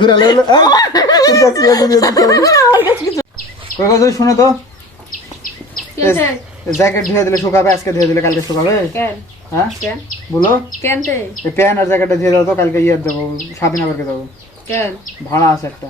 ঘুরালে হলো শুনো তো, জ্যাকেট ধুয়ে দিলে শুকাবে, আজকে ধুয়ে দিলে কালকে শুকাবে? হ্যাঁ বলো, প্যান্ট আর জ্যাকেটটা ধুয়ে দাও তো, কালকে ইয়ে দেবো, স্বাধীনগরকে দেবো, ভাড়া আছে একটা।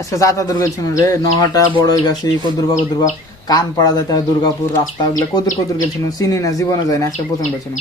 আজকে যাতায়াতের গেছিল রে, নহাটা, বড় গেছি, কদুরবা কান পাড়া যাইতে হয়, দুর্গাপুর রাস্তা, ওগুলো কদুর গেছিল, চিনি না, জীবনে যায় না, আজকে প্রথম গেছিল।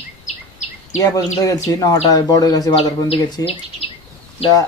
ইয়া পর্যন্ত গেছি, নহাটায় বড় গেছি, বাজার পর্যন্ত গেছি।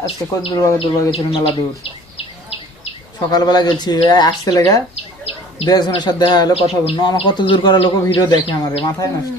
আজকে কদুরবা গেছিল, মেলা দূর। সকালবেলা গেছি, আসতে লেগে দু একজনের সাথে দেখা হলো, কথা বললো, আমার কত দূর করা লোক ভিডিও দেখে আমার মাথায় নষ্ট।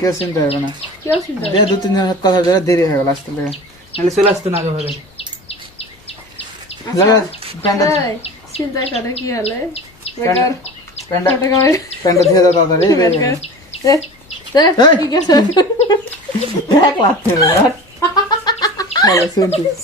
কেউ চিন্তা হবে না, দু তিন জনের সাথে কথা বলে দেরি হয়ে গেল আসতে লেগে, নাহলে চলে আসতো না আগে ভাবে। প্যান্টটা ধুয়ে দাও তাড়াতাড়ি,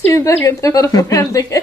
চিন্তা করতে পারবো দেখে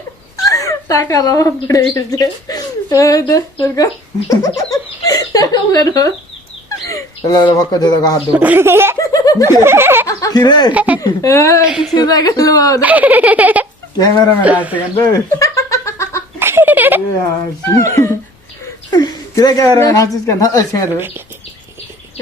টাকার অভাব পড়ে গেছে। ভক্কা ধুয়ে দাও, হাত দেবো। কি রে চিন্তা করলো ক্যামেরাম্যান আছে কিন্তু, কিরে ক্যামেরাম্যান আসছিস কেন? ছেড়ে দেবে,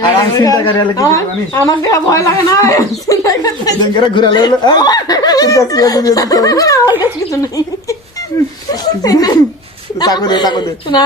আর আমি চিন্তা করি হলে কি জানিস, আমার দেখা ভয় লাগে না, ঘুরালে হলো কিছু নেই চাকু দে না,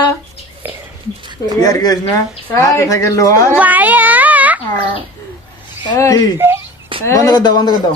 ইয়ার গেছ না, হাতে থাকে লোহা। কি বন্ধ করে দাও,